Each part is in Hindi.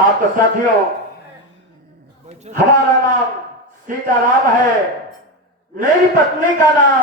हाँ तो साथियों, हमारा नाम सीताराम है, मेरी पत्नी का नाम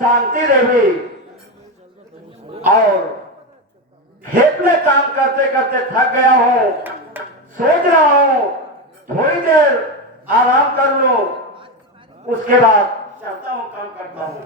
शांति देवी, और खेत में काम करते करते थक गया हूँ, सोच रहा हूँ थोड़ी देर आराम कर लूं, उसके बाद चलता हूँ, काम करता हूँ।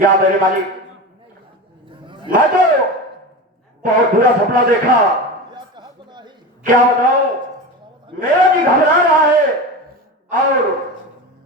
या मेरे मालिक, मैं तो बहुत बुरा सपना देखा, क्या बताऊं, मेरा भी घबरा रहा है, और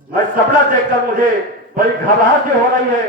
मैं सपना देखकर मुझे बड़ी घबराहट हो रही है,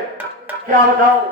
क्या बताऊं।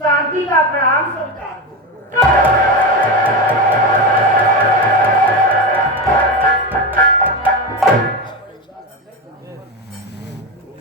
शांति का प्रणाम स्वीकार हो।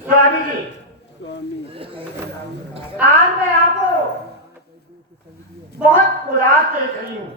स्वामी जी, आज मैं आपको बहुत उदास देख रही हूँ।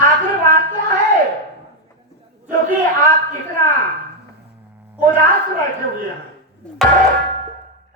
आखिर बात क्या है जो कि आप इतना उदास बैठे हुए हैं?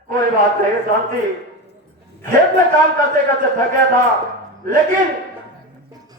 कोई बात नहीं शांति, खेत में काम करते करते थक गया था, लेकिन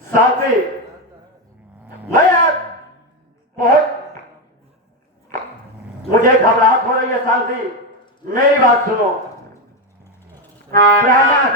शांति, मैं आज बहुत, मुझे घबराहट हो रही है। शांति, मेरी बात सुनो। प्रहलाद,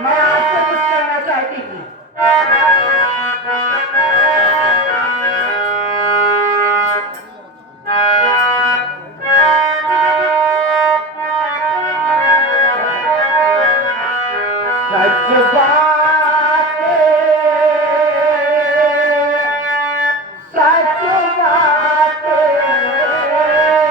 मैं आपसे कुछ कहना चाहती थी।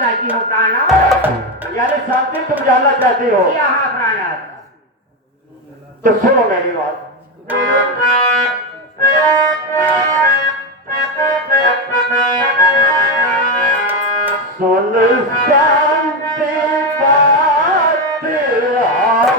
चाहती हो प्राणनाथ? यानी शांति तुम जानना चाहती हो? हाँ प्राणनाथ। तो सुनो मेरी बात। सुन शांति बात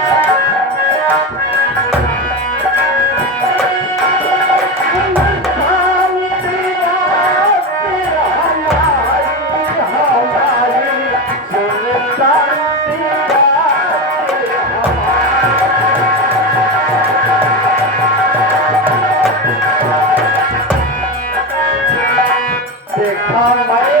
हमारी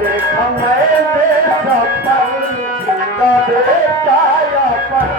देखा मैंने सपन जिंदा बेचाया पर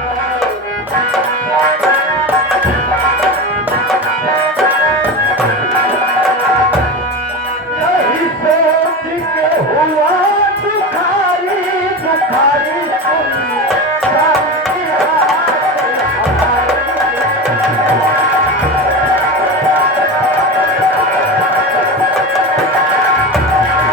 यही सोच के हुआ दुखारी दुखारी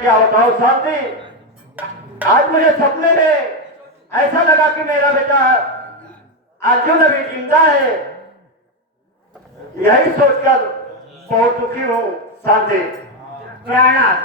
क्या बताओ शांति, आज मुझे सपने में ऐसा लगा कि मेरा बेटा अर्जुन अभी जिंदा है। यही सोचकर बहुत दुखी हूँ शांति। प्रणाम।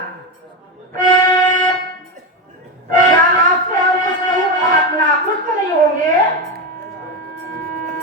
क्या आपसे और कुछ नहीं, आप नाखुश तो नहीं होंगे?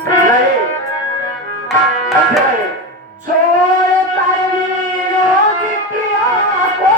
नहीं, अच्छे नहीं। छोड़ तारीरों की पिया को,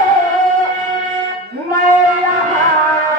मैं यहाँ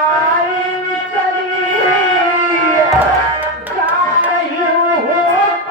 आई चली, जा रही हूँ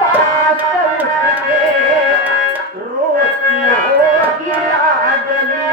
पास उसके, रोती होगी लाडली,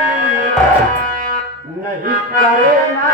नहीं करना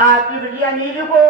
आपकी बिटिया नीलू को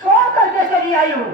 छोड़ करके चली आई हूँ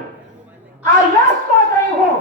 और यह सोच रही हूँ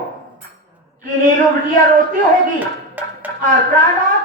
कि नीलू बिटिया रोती होगी। और प्राणात,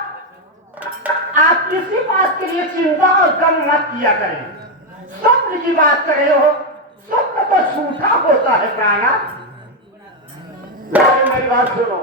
आप किसी बात के लिए चिंता और गम मत किया करें। स्वप्न की बात कर रहे हो, स्वप्न तो झूठा होता है प्राणात। लेकिन मेरी बात सुनो,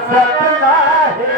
सपना है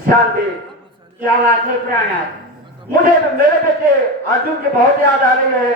शांति। क्या बात है प्राणात? मुझे मेरे बेटे अर्जुन की बहुत याद आ रही है।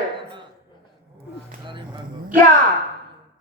क्या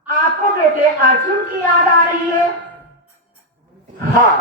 आपको बेटे अर्जुन की याद आ रही है? हाँ,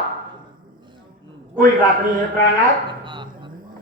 कोई बात नहीं है प्राणात।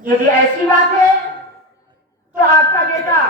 यदि ऐसी बात है तो आपका बेटा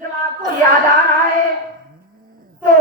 जब आपको याद आ रहा है तो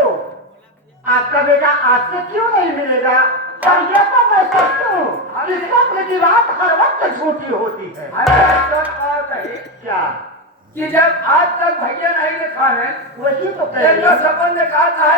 आपका बेटा आपसे क्यों नहीं मिलेगा? और ये तो मैं सोचती हूँ कि स्वप्न की बात हर वक्त झूठी होती है। क्या कि जब आज तक भैया नहीं देखा है वही तो कह रही तो हूँ। सपन देखा था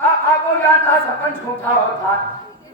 आपको याद था सपन झूठा होता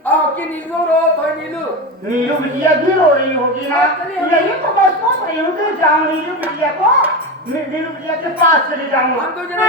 और कि नीलू रो तो नीलू नीलू बिटिया भी रो रही होगी ना, यही तो मैं सोच रही हूँ कि जाऊँ नीलू बिटिया के पास चली जाऊँ। हम तो जना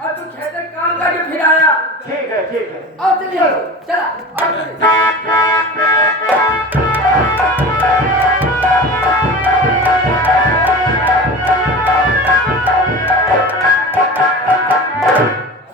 और तू खेत में काम करके फिर आया। ठीक है ठीक है। और चलिए चला और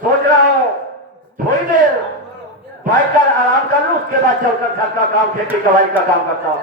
सोच रहा हूँ थोड़ी देर बैठ कर आराम कर लूँ, उसके बाद चलकर घर का काम, खेती कमाई का काम करता हूँ।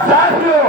साथियों,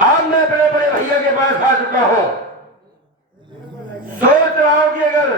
अब मैं बड़े बड़े भैया के पास आ चुका हूं। सोच रहा हूं कि अगर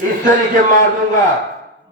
इस तरीके मार दूंगा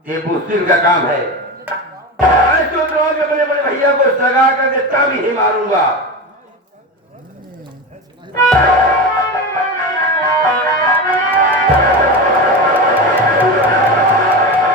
ये मुश्किल का काम है। मैं सोच रहा हूं कि बड़े बड़े भैया को सगा करके तब ही मारूंगा।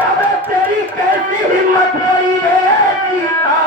अबे तेरी कैसी हिम्मत हुई रे सीता?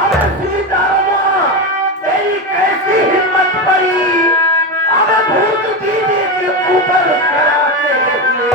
अबे सीतारमा, तेरी कैसी हिम्मत पड़ी? अबे भूत दीदी के ऊपर कराते हुए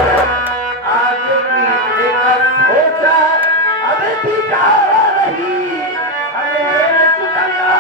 आज पीछे का सोचा, अबे बिचारा रही। अरे चुकंगा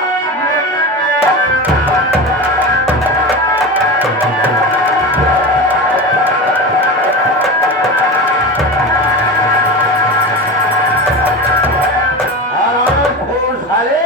आराम खोर साले,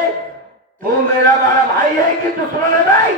तू मेरा बड़ा भाई है कि दुश्मन है भाई?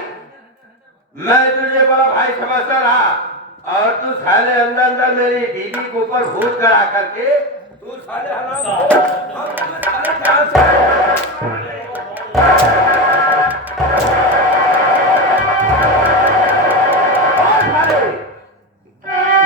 मैं तुझे बड़ा भाई समझता रहा और तू साले अंदर अंदर मेरी बीवी के ऊपर भूत करा करके तू साले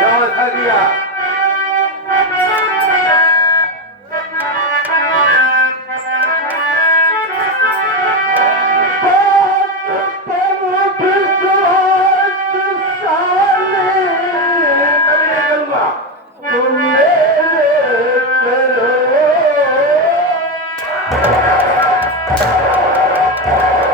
व्यवस्था किया।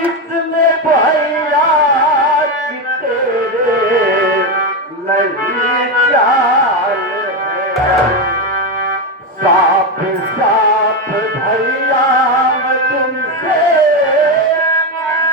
इतने भैया कि तेरे नहीं चाल है। साफ साफ भैया मैं तुमसे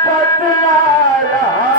बदला रहा,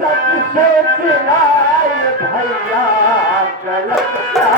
सच सोचना ये भैया गलत क्या?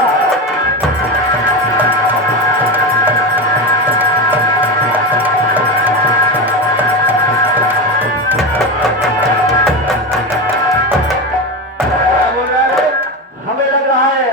हमें लग रहा है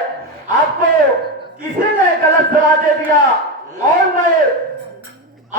आपको किसी ने गलत सलाह दे दिया और मैं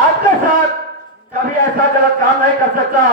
आपके साथ कभी ऐसा गलत काम नहीं कर सकता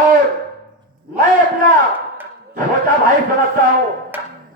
और मैं अपना छोटा भाई समझता हूँ।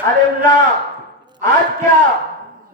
अरे मुन्ना, आज क्या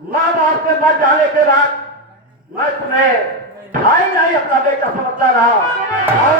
माँ बाप के मर जाने के बाद मैं तुम्हें भाई नहीं अपना बेटा समझता रहा और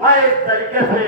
मैं इस तरीके से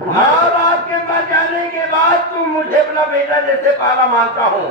माँ बाप के पास जाने के बाद तुम मुझे अपना बेटा जैसे पाला मानता हूँ,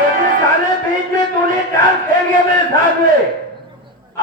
लेकिन साले बीच में तूने चाल खेल गया मेरे साथ में।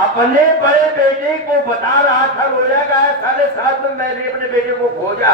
अपने बड़े बेटे को बता रहा था, रोया गया साले साथ में मैं भी अपने बेटे को खोजा।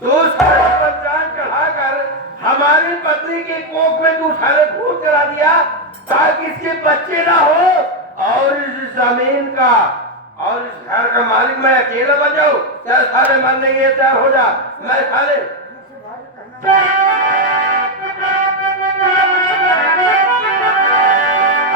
तू सारे पंचायत चढ़ा कर हमारी पत्नी के कोख में तू साले भूत करा दिया। ताकि इसके बच्चे ना हो और इस जमीन का और इस घर का मालिक मैं अकेला बन जाऊं। क्या साले मानने के लिए तैयार हो जा। मैं साले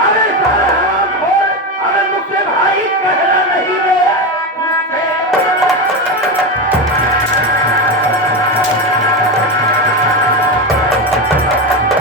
अरे साले हाथ छोड़। अरे मुझसे भाई कहना नहीं है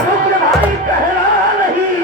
मुझसे भाई कहना नहीं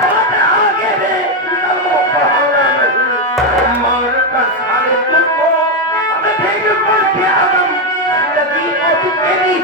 बात आगे दे बढ़ाना नहीं मार कर साले तुझको हमें भेज पर क्या हम नदी को तेरी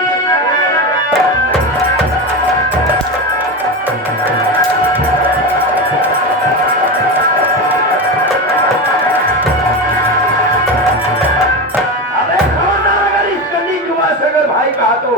भाई कहा तो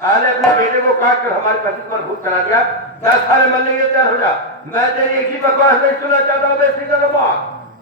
साले अपने बेटे को काट कर हमारे पति पर भूत चला दिया। 10 साल मरने के तैयार हो जा। मैं तेरी एक ही बकवास नहीं सुनना चाहता हूँ। सीधा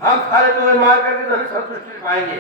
हम सारे तुम्हें मार करके तभी संतुष्टि पाएंगे।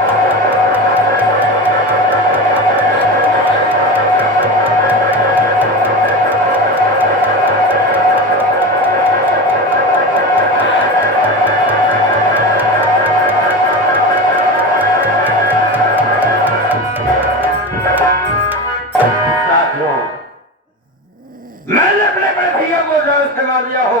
मैंने अपने बड़े भैया को जान से मार दिया हो।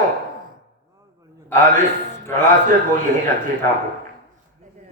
अब इस गलासे को यही रख देता हूं।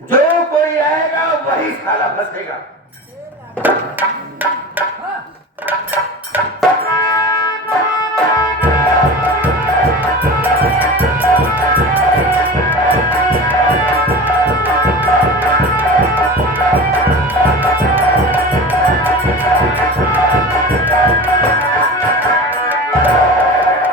जो कोई आएगा वही साला फंसेगा।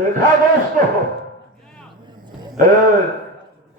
देखा दोस्तों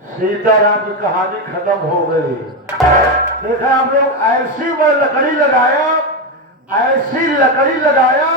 सीताराम की कहानी खत्म हो गई। देखा हम लोग ऐसी लकड़ी लगाया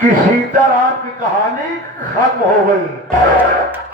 कि सीताराम की कहानी खत्म हो गई।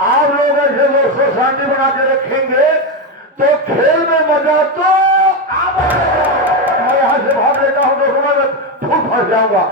आप लोग ऐसे दोस्तों शांति बना के रखेंगे तो खेल में मजा तो मैं यहाँ से भाग लेता हूँ तो मैं फूट फंस जाऊंगा।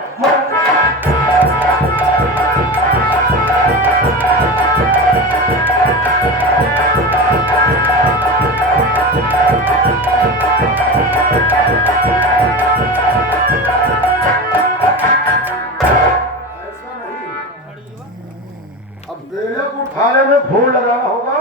अब बेले को उठाने में फूल लगाना होगा।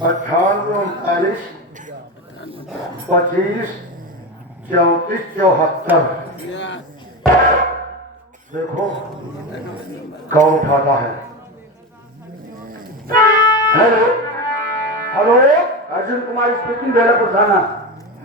98, 39, 25, 34, 74। देखो कौन उठाता है। Hello hello Arjun Kumar speaking, Belapur थाना।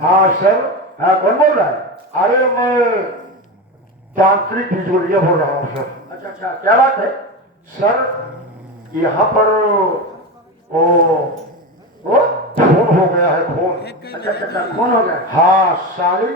हाँ सर। हाँ कौन बोल रहा है? अरे मैं तांत्रिक बिजोलिया बोल रहा हूँ सर। अच्छा अच्छा, क्या बात है सर? यहाँ पर वो खून हो गया है, खून। अच्छा अच्छा, खून हो गया। हाँ साली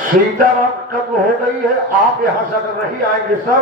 सीताराम कत्ल हो गई है। आप यहाँ से अगर नहीं आएंगे सर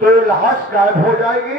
तो ये लाश गायब हो जाएगी।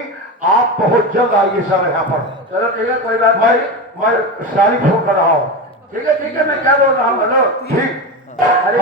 आप बहुत जल्द आइए सर यहाँ पर। चलो ठीक है, कोई बात नहीं। मैं साली फोन कर रहा हूँ। ठीक है, मैं क्या बोल रहा हूँ। हेलो ठीक। अरे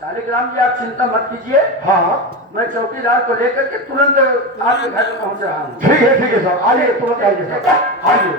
शालिग्राम जी आप चिंता मत कीजिए। हाँ मैं चौकीदार को लेकर के तुरंत आपके घर पहुँच रहा हूँ। ठीक है सर, आइए तुरंत आइए सर, आइए।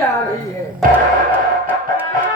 जा रही है।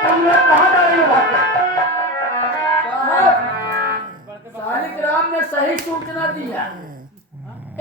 तुम लोग कहाँ जा रही हो भाग के? साहब, शालिग्राम ने सही सूचना दी है।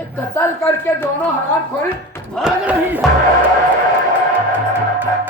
एक कत्ल करके दोनों हरामखोरी भाग रही है।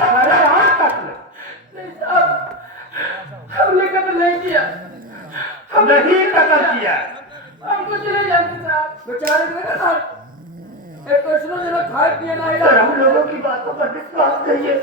अरे हाँ कत्ल नहीं साहब, हमने कत्ल नहीं किया। हमने नहीं कत्ल किया। हम कुछ नहीं जानते साहब। बेचारे मेरे साथ एक कृष्ण जरा खाए पिए नहीं सर रहा। हम लोगों की बातों पर विश्वास करिए।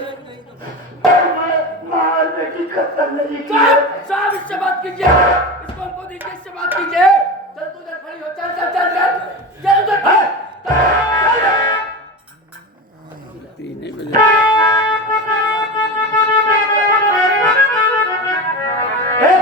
मैं मारने की कत्ल नहीं की है। साहब इससे बात कीजिए, इसको हमको दीजिए, इससे बात कीजिए। चल तू इधर खड़ी हो, चल चल चल चल चल उधर खड़।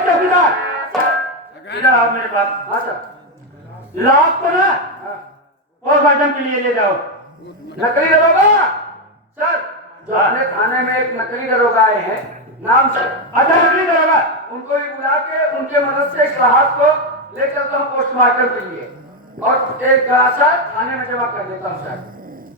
चौकीदार इधर आओ मेरे पास। हाँ सर। लाभ को ना पोस्टमार्टम के लिए ले जाओ। नकली दरोगा सर, जो अपने थाने में एक नकली दरोगा आए हैं, नाम सर। अच्छा नकली दरोगा, उनको ही बुला के उनके मदद से इस राहत को ले चलता हूँ पोस्टमार्टम के लिए, और एक गासा थाने में जमा कर देता हूँ सर।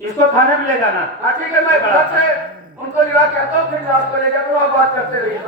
इसको थाने में ले जाना। हाँ ठीक है, मैं घर से उनको लिवा के आता हूँ, फिर लाश को ले जाकर वहाँ बात करते रहिए।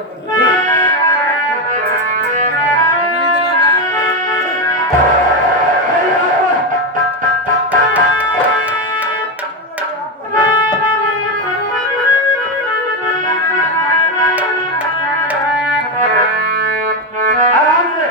आराम से।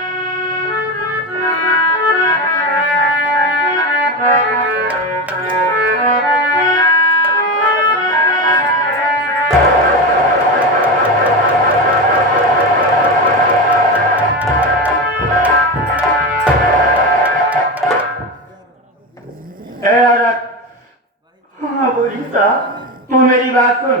हाँ बोली साहब, तू मेरी बात सुन।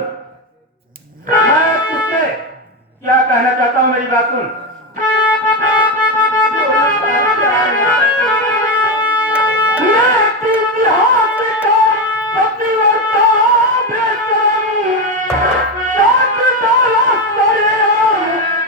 मैं तुझसे क्या कहना चाहता हूँ, मेरी बात सुन।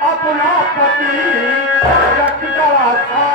अपना पति रखता था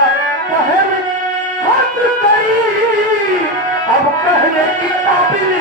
पहले हद गई, अब कहने की काबिल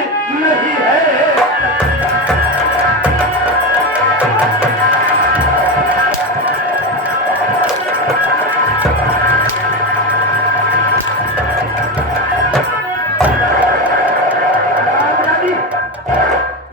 नहीं है।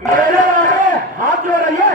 मेरे आगे हाथ जोड़ रही है,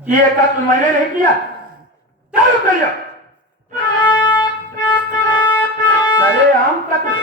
ये कत्ल मैंने नहीं किया। चालू करिए। अरे हम कत्ल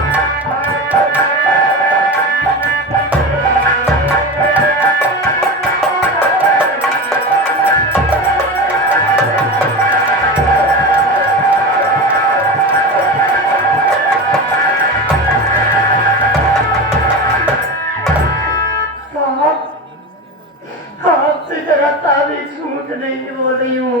नहीं बोल रही हूँ।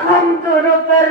हम दोनों पर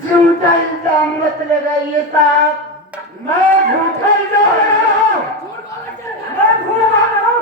झूठा इल्जाम मत लगाइए साहब। मैं झूठा इल्जाम लगा रहा हूँ। मैं झूठ बोल रहा हूँ।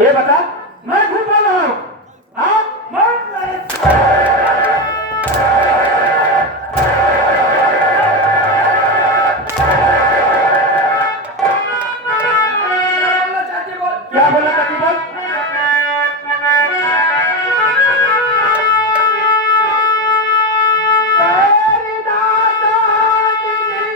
ये बता, मैं झूठ बोल रहा हूँ।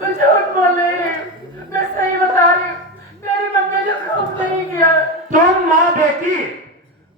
मैं झूठ बोल रही हूँ, मैं सही बता रही हूँ। मेरी मम्मी ने खूब नहीं किया। तुम माँ बेटी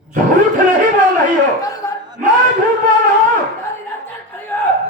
झूठ नहीं बोल रही हो, मैं झूठ बोल रहा हूँ।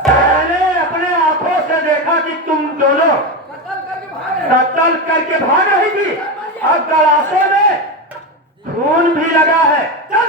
मैंने अपने आंखों से देखा कि तुम दोनों कत्ल करके भाग रही थी और गलासों में खून भी लगा है। चल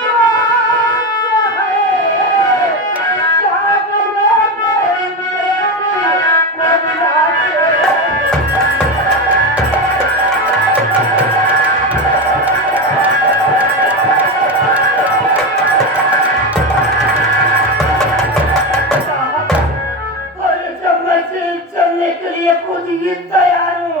तैयार हो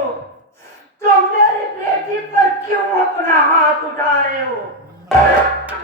तो मेरी बेटी पर क्यों अपना हाथ उठा रहे हो?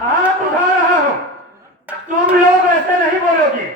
हाथ उठा रहा हूं, तुम लोग ऐसे नहीं बोलोगी,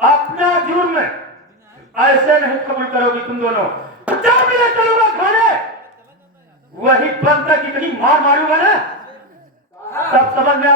अपना जुर्म ऐसे नहीं कबूल करोगी तुम दोनों। जब मैं चलूंगा खाने, वही बंद तक इतनी मार मारूंगा ना, सब समझ में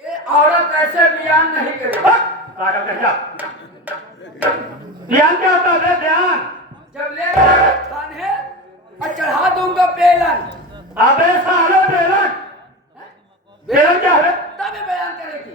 ये औरत ऐसे बयान नहीं करेगी। ध्यान क्या होता है? ध्यान जब ले खाने और चढ़ा दूंगा बेलन, अबे सालो बेलन, बेलन क्या है? तब ये बयान करेगी।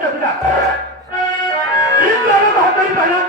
चुप जा, इन दोनों को हाथ नहीं पहना।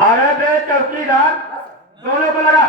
अरे बे चौकीदार, दोनों को लगा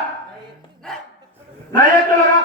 नहीं, एक तो लगा।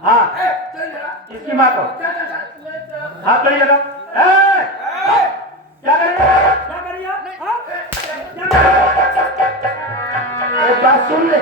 हाँ, इसकी माँ को हाथ करिए तो। क्या करिए? एक बात सुन ले,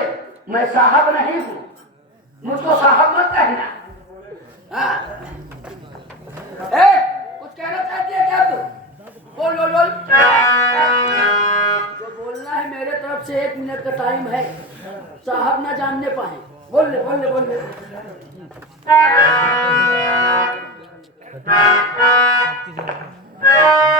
मैं साहब नहीं हूँ, मुझको साहब मत कहना। कुछ कहना चाहती है क्या तू? बोल बोल बोल। जो बोलना है मेरे तरफ से 1 मिनट का टाइम है, साहब ना जानने पाए। बोल ले बोल ले बोल ले।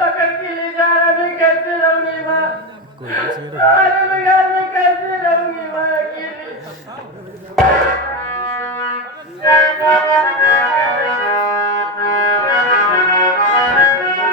पकड़ के ले जा रहा, मैं कैसे रहूंगी माँ? अरे मैं घर में कैसे रहूंगी माँ अकेली?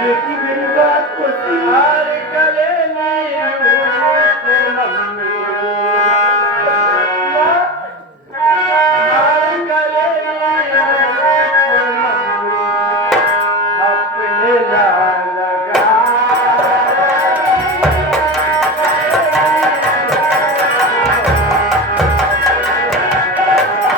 बेटी मेरी बात को सिहार गले में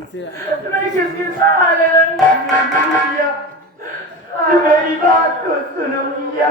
मैं किसके सहारे रहूंगी? मेरी बात को सुनो भैया।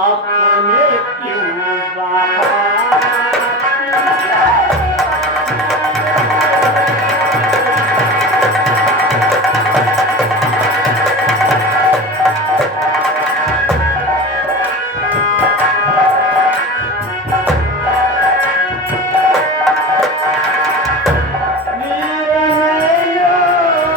अपने क्यों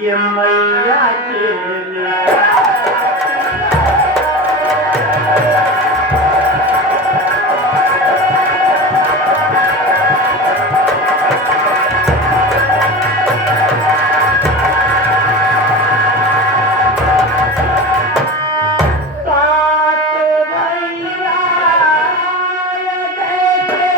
ये मैया के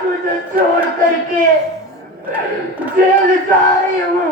तुझे छोड़ करके जेल जा रही हूँ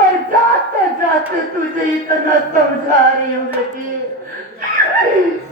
और जाते जाते तुझे इतना समझा रही हूँ बेटी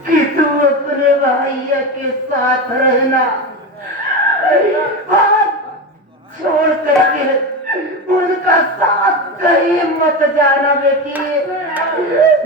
कि तू अपने भैया के साथ रहना, हाथ छोड़ करके उनका साथ कहीं मत जाना बेटी।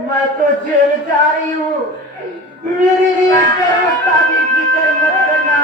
मैं तो जेल जा रही हूँ, मेरे लिए का भी फिक्र मत करना।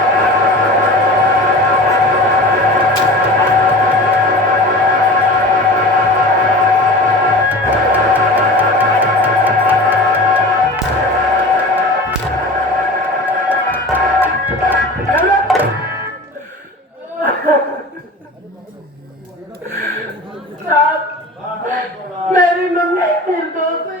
मेरी मम्मी निर्दोष है।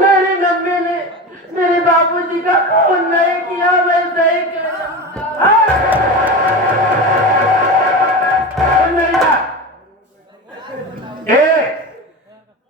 मेरी मम्मी ने मेरे बाबूजी का खून नहीं किया, मैं सही कह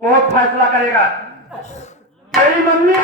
वो फैसला करेगा। मेरी मम्मी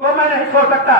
को मैं नहीं छोड़ सकता।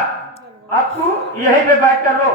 अब तू यहीं पे बैठ कर रो,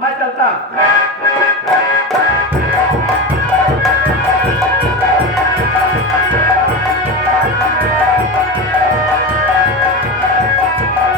मैं चलता हूँ।